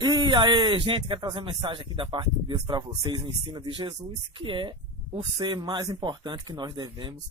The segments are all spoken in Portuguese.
E aí, gente, quero trazer uma mensagem aqui da parte de Deus para vocês, o ensino de Jesus, que é o ser mais importante que nós devemos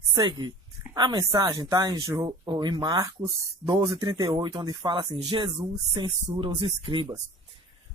seguir. A mensagem está em Marcos 12:38, onde fala assim: Jesus censura os escribas.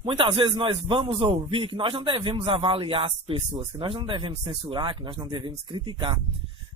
Muitas vezes nós vamos ouvir que nós não devemos avaliar as pessoas, que nós não devemos censurar, que nós não devemos criticar.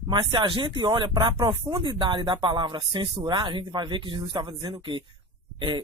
Mas se a gente olha para a profundidade da palavra censurar, a gente vai ver que Jesus estava dizendo o quê?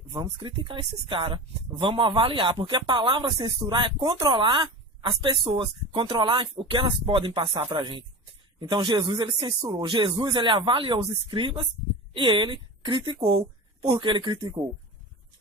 Vamos criticar esses caras, vamos avaliar, porque a palavra censurar é controlar as pessoas, controlar o que elas podem passar para a gente. Então Jesus ele censurou, Jesus ele avaliou os escribas e ele criticou. Por que ele criticou?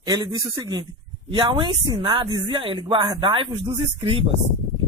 Ele disse o seguinte: e ao ensinar dizia ele, guardai-vos dos escribas,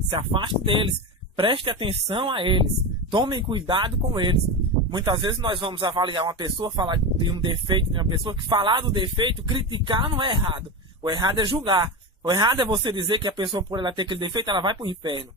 se afaste deles, preste atenção a eles, tomem cuidado com eles. Muitas vezes nós vamos avaliar uma pessoa, falar de um defeito de uma pessoa, que falar do defeito, criticar não é errado. O errado é julgar. O errado é você dizer que a pessoa, por ela ter aquele defeito, ela vai para o inferno.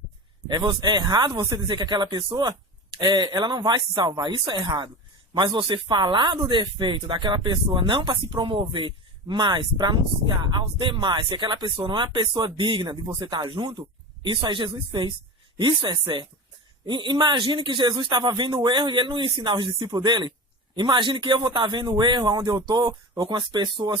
É errado você dizer que aquela pessoa, ela não vai se salvar. Isso é errado. Mas você falar do defeito daquela pessoa, não para se promover, mas para anunciar aos demais que aquela pessoa não é uma pessoa digna de você estar junto, isso aí Jesus fez. Isso é certo. Imagine que Jesus estava vendo o erro e ele não ia ensinar os discípulos dele. Imagine que eu vou estar vendo o erro onde eu estou, ou com as pessoas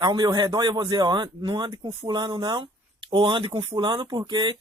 ao meu redor, e eu vou dizer, ó, não ande com fulano não, ou ande com fulano porque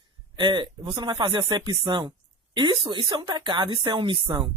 você não vai fazer acepção. Isso é um pecado, isso é omissão.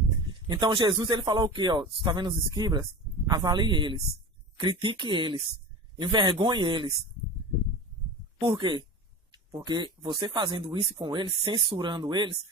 Então Jesus ele falou o quê? Ó, você está vendo os escribas? Avalie eles, critique eles, envergonhe eles. Por quê? Porque você fazendo isso com eles, censurando eles,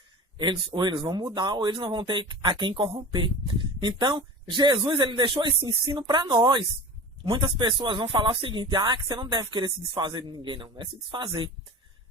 ou eles vão mudar, ou eles não vão ter a quem corromper. Então, Jesus ele deixou esse ensino para nós. Muitas pessoas vão falar o seguinte: que você não deve querer se desfazer de ninguém, não é se desfazer.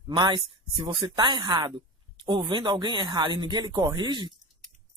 Mas, se você está errado, ou vendo alguém errado e ninguém lhe corrige,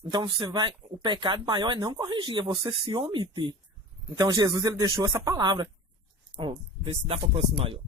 então o pecado maior é não corrigir, é você se omitir. Então, Jesus ele deixou essa palavra. Vê se dá para aproximar aí.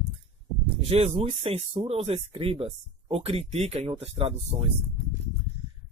Jesus censura os escribas, ou critica em outras traduções.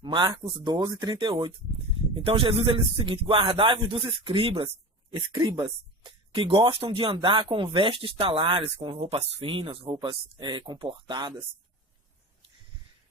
Marcos 12:38. Então Jesus ele diz o seguinte: guardai-vos dos escribas, que gostam de andar com vestes talares, com roupas finas, roupas comportadas,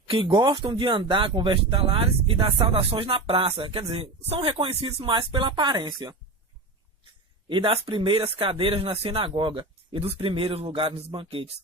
que gostam de andar com vestes talares e das saudações na praça. Quer dizer, são reconhecidos mais pela aparência. E das primeiras cadeiras na sinagoga e dos primeiros lugares nos banquetes,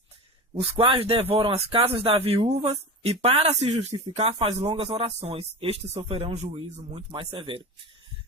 os quais devoram as casas das viúvas e, para se justificar, faz longas orações. Estes sofrerão um juízo muito mais severo.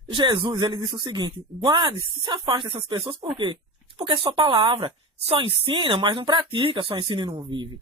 Jesus ele disse o seguinte: guarde, se afaste dessas pessoas. Por quê? Porque é só palavra. Só ensina, mas não pratica. Só ensina e não vive.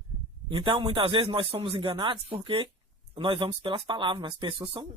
Então, muitas vezes, nós somos enganados porque nós vamos pelas palavras, mas as pessoas são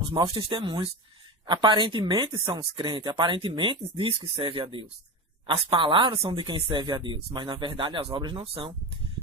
os maus testemunhos. Aparentemente são os crentes, aparentemente diz que serve a Deus. As palavras são de quem serve a Deus, mas na verdade as obras não são.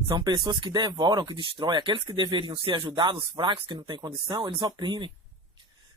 São pessoas que devoram, que destroem. Aqueles que deveriam ser ajudados, os fracos que não têm condição, eles oprimem.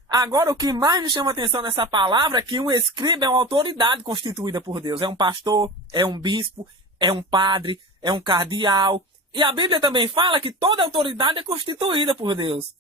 Agora, o que mais me chama a atenção nessa palavra é que um escriba é uma autoridade constituída por Deus. É um pastor, é um bispo, é um padre, é um cardeal. E a Bíblia também fala que toda autoridade é constituída por Deus.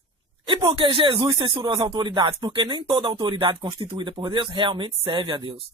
E por que Jesus censurou as autoridades? Porque nem toda autoridade constituída por Deus realmente serve a Deus.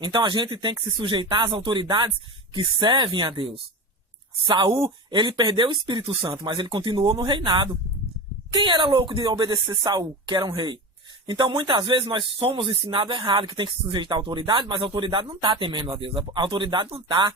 Então a gente tem que se sujeitar às autoridades que servem a Deus. Saul, ele perdeu o Espírito Santo, mas ele continuou no reinado. Quem era louco de obedecer Saul, que era um rei? Então muitas vezes nós somos ensinados errado, que tem que se sujeitar à autoridade, mas a autoridade não está temendo a Deus. A autoridade não está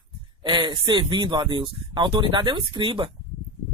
servindo a Deus. A autoridade é o escriba.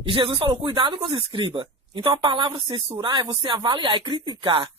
E Jesus falou, cuidado com os escribas. Então a palavra censurar é você avaliar e criticar.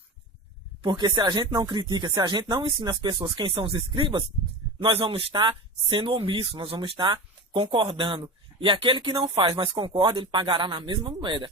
Porque se a gente não critica, se a gente não ensina as pessoas quem são os escribas, nós vamos estar sendo omissos, nós vamos estar concordando. E aquele que não faz, mas concorda, ele pagará na mesma moeda.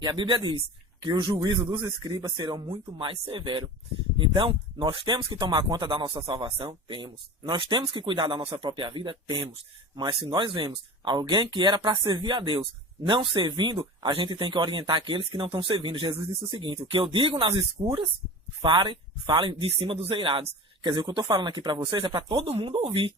E a Bíblia diz que o juízo dos escribas será muito mais severo. Então, nós temos que tomar conta da nossa salvação? Temos. Nós temos que cuidar da nossa própria vida? Temos. Mas se nós vemos alguém que era para servir a Deus, não servindo, a gente tem que orientar aqueles que não estão servindo. Jesus disse o seguinte: o que eu digo nas escuras, falem de cima dos eirados. Quer dizer, o que eu estou falando aqui para vocês é para todo mundo ouvir.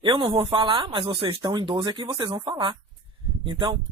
Eu não vou falar, mas vocês estão em 12 aqui, vocês vão falar. Então,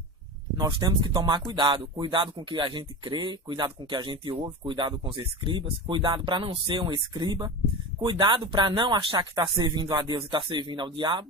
nós temos que tomar cuidado. Cuidado com o que a gente crê, cuidado com o que a gente ouve, cuidado com os escribas, cuidado para não ser um escriba, cuidado para não achar que está servindo a Deus e está servindo ao diabo.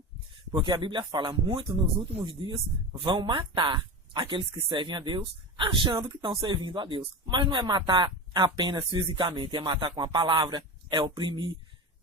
Porque a Bíblia fala, muito nos últimos dias vão matar aqueles que servem a Deus, achando que estão servindo a Deus. Mas não é matar apenas fisicamente, é matar com a palavra, é oprimir,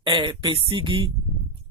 é perseguir,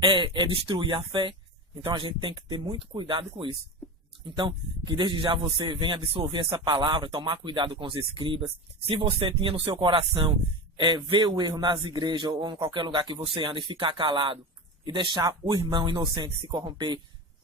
é destruir a fé. Então a gente tem que ter muito cuidado com isso. Então, que desde já você venha absorver essa palavra, tomar cuidado com os escribas. Se você tinha no seu coração ver o erro nas igrejas ou em qualquer lugar que você anda e ficar calado e deixar o irmão inocente se corromper,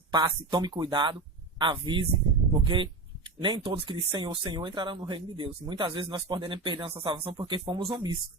passe, tome cuidado, avise, porque nem todos que dizem Senhor, Senhor entrarão no reino de Deus. Muitas vezes nós podemos perder nossa salvação porque fomos omissos.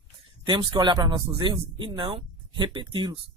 Temos que olhar para nossos erros e não repeti-los.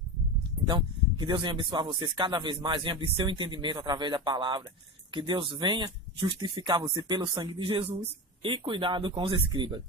Então, que Deus venha abençoar vocês cada vez mais, venha abrir seu entendimento através da palavra. Que Deus venha justificar você pelo sangue de Jesus e cuidado com os escribas.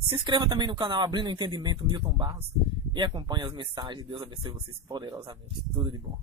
Se inscreva também no canal Abrindo o Entendimento Milton Barros e acompanhe as mensagens. Deus abençoe vocês poderosamente. Tudo de bom.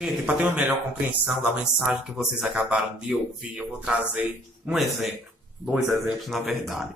Gente, para ter uma melhor compreensão da mensagem que vocês acabaram de ouvir, eu vou trazer um exemplo, 2 exemplos na verdade.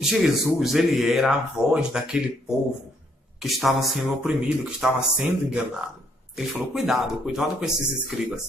Jesus, ele era a voz daquele povo que estava sendo oprimido, que estava sendo enganado. Ele falou, cuidado com esses escribas.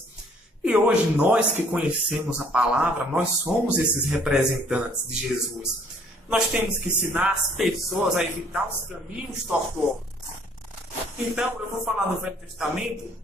E hoje, nós que conhecemos a palavra, nós somos esses representantes de Jesus. Nós temos que ensinar as pessoas a evitar os caminhos tortuosos. Então, eu vou falar do Velho Testamento,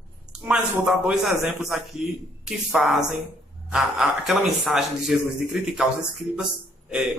mas vou dar 2 exemplos aqui que fazem aquela mensagem de Jesus de criticar os escribas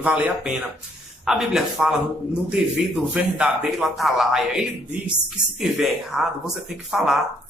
valer a pena. A Bíblia fala no dever do verdadeiro atalaia. Ele diz que se tiver errado, você tem que falar.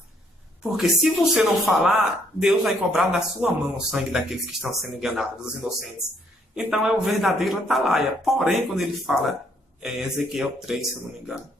Porque se você não falar, Deus vai cobrar da sua mão o sangue daqueles que estão sendo enganados, dos inocentes. Então é o verdadeiro atalaia. Porém, quando ele fala, Ezequiel 3, se eu não me engano,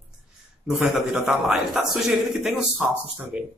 no verdadeiro atalaia, ele está sugerindo que tem os falsos também.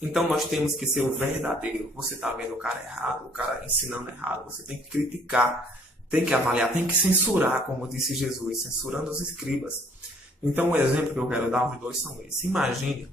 Então nós temos que ser o verdadeiro. Você está vendo o cara errado, o cara ensinando errado, você tem que criticar, tem que avaliar, tem que censurar, como disse Jesus, censurando os escribas. Então o exemplo que eu quero dar, os 2 são esses. Imagine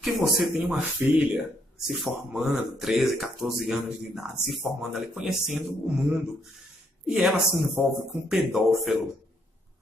que você tem uma filha se formando, 13, 14 anos de idade, se formando ali, conhecendo o mundo, e ela se envolve com um pedófilo.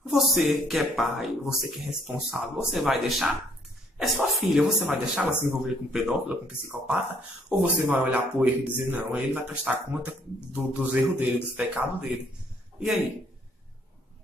Você que é pai, você que é responsável, você vai deixar? É sua filha, você vai deixar ela se envolver com um pedófilo, com um psicopata? Ou você vai olhar para o erro e dizer, não, ele vai prestar conta dos erros dele, dos pecados dele? E aí?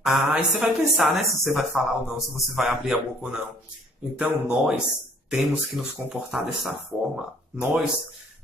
Aí você vai pensar, né, se você vai falar ou não, se você vai abrir a boca ou não. Então nós temos que nos comportar dessa forma. Nós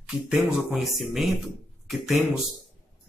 que temos o conhecimento, que temos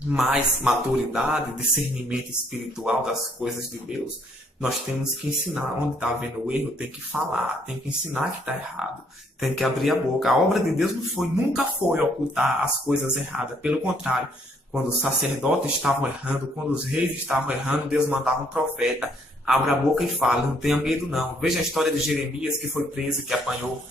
mais maturidade, discernimento espiritual das coisas de Deus, nós temos que ensinar. Onde está havendo o erro, tem que falar, tem que ensinar que está errado, tem que abrir a boca. A obra de Deus nunca foi ocultar as coisas erradas. Pelo contrário, quando os sacerdotes estavam errando, quando os reis estavam errando, Deus mandava um profeta. Abra a boca e fala, não tenha medo não. Veja a história de Jeremias, que foi preso, que apanhou,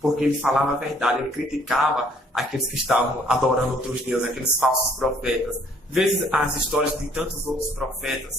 porque ele falava a verdade, ele criticava aqueles que estavam adorando outros deuses, aqueles falsos profetas. Veja as histórias de tantos outros profetas.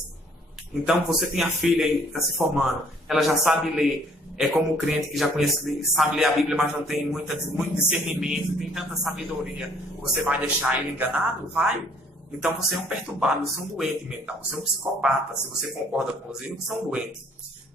Então você tem a filha aí, está se formando, ela já sabe ler, é como o crente que já conhece, sabe ler a Bíblia, mas não tem muito discernimento, tem tanta sabedoria. Você vai deixar ele enganado? Vai. Então você é um perturbado, você é um doente mental, você é um psicopata. Se você concorda com os erros, você é um doente.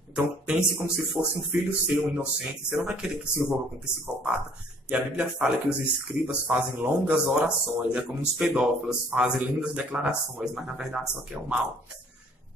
Então pense como se fosse um filho seu, um inocente. Você não vai querer que se envolva com um psicopata. E a Bíblia fala que os escribas fazem longas orações, é como os pedófilos fazem lindas declarações, mas na verdade só quer o mal.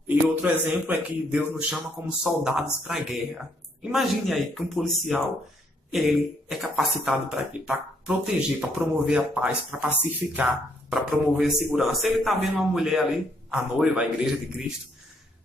E outro exemplo é que Deus nos chama como soldados para a guerra. Imagine aí que um policial, ele é capacitado para proteger, para promover a paz, para pacificar, para promover a segurança. Ele está vendo uma mulher ali, a noiva, a igreja de Cristo,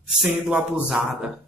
sendo abusada,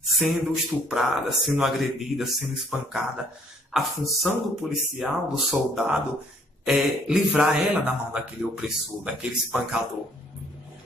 sendo estuprada, sendo agredida, sendo espancada. A função do policial, do soldado, é livrar ela da mão daquele opressor, daquele espancador.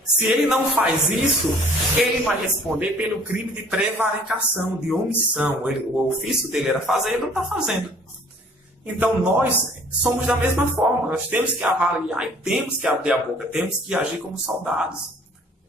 Se ele não faz isso, ele vai responder pelo crime de prevaricação, de omissão. O ofício dele era fazer, ele não está fazendo. Então nós somos da mesma forma. Nós temos que avaliar e temos que abrir a boca. Temos que agir como soldados.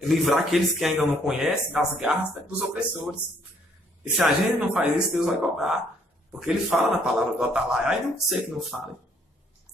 Livrar aqueles que ainda não conhecem das garras dos opressores. E se a gente não faz isso, Deus vai cobrar. Porque ele fala na palavra do atalaia. Ai de você que não fale.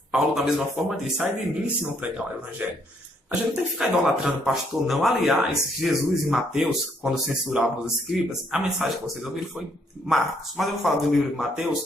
Paulo da mesma forma disse, ai de mim se não pregar o evangelho. A gente não tem que ficar idolatrando o pastor, não. Aliás, Jesus e Mateus, quando censuravam os escribas, a mensagem que vocês ouviram foi Marcos. Mas eu vou falar do livro de Mateus,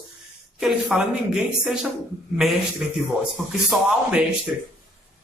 que ele fala, ninguém seja mestre entre vós, porque só há um mestre.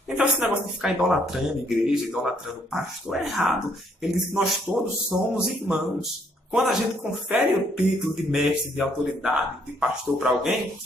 Então esse negócio de ficar idolatrando igreja, idolatrando pastor, é errado. Ele diz que nós todos somos irmãos. Quando a gente confere o título de mestre, de autoridade, de pastor para alguém,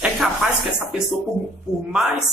é capaz que essa pessoa, por mais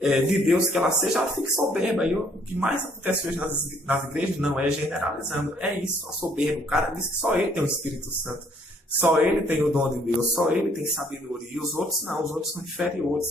de Deus que ela seja, ela fique soberba. E o que mais acontece hoje nas igrejas não é generalizando, é isso, a soberba. O cara diz que só ele tem o Espírito Santo, só ele tem o dom de Deus, só ele tem sabedoria, e os outros não, os outros são inferiores.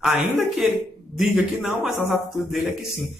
Ainda que ele diga que não, mas as atitudes dele é que sim.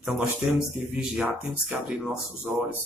Então nós temos que vigiar, temos que abrir nossos olhos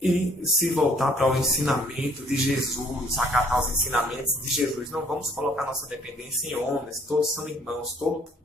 e se voltar para o ensinamento de Jesus, acatar os ensinamentos de Jesus. Não vamos colocar nossa dependência em homens, todos são irmãos,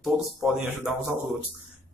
todos podem ajudar uns aos outros,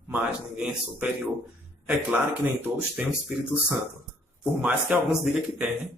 mas ninguém é superior. É claro que nem todos têm o Espírito Santo, por mais que alguns digam que tem, né?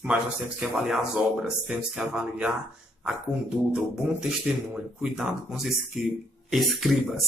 Mas nós temos que avaliar as obras, temos que avaliar a conduta, o bom testemunho, cuidado com os escribas,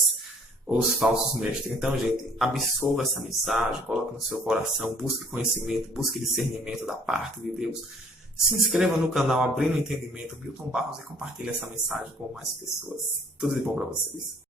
ou os falsos mestres. Então, gente, absorva essa mensagem, coloque no seu coração, busque conhecimento, busque discernimento da parte de Deus. Se inscreva no canal Abrindo Entendimento Milton Barros e compartilhe essa mensagem com mais pessoas. Tudo de bom para vocês.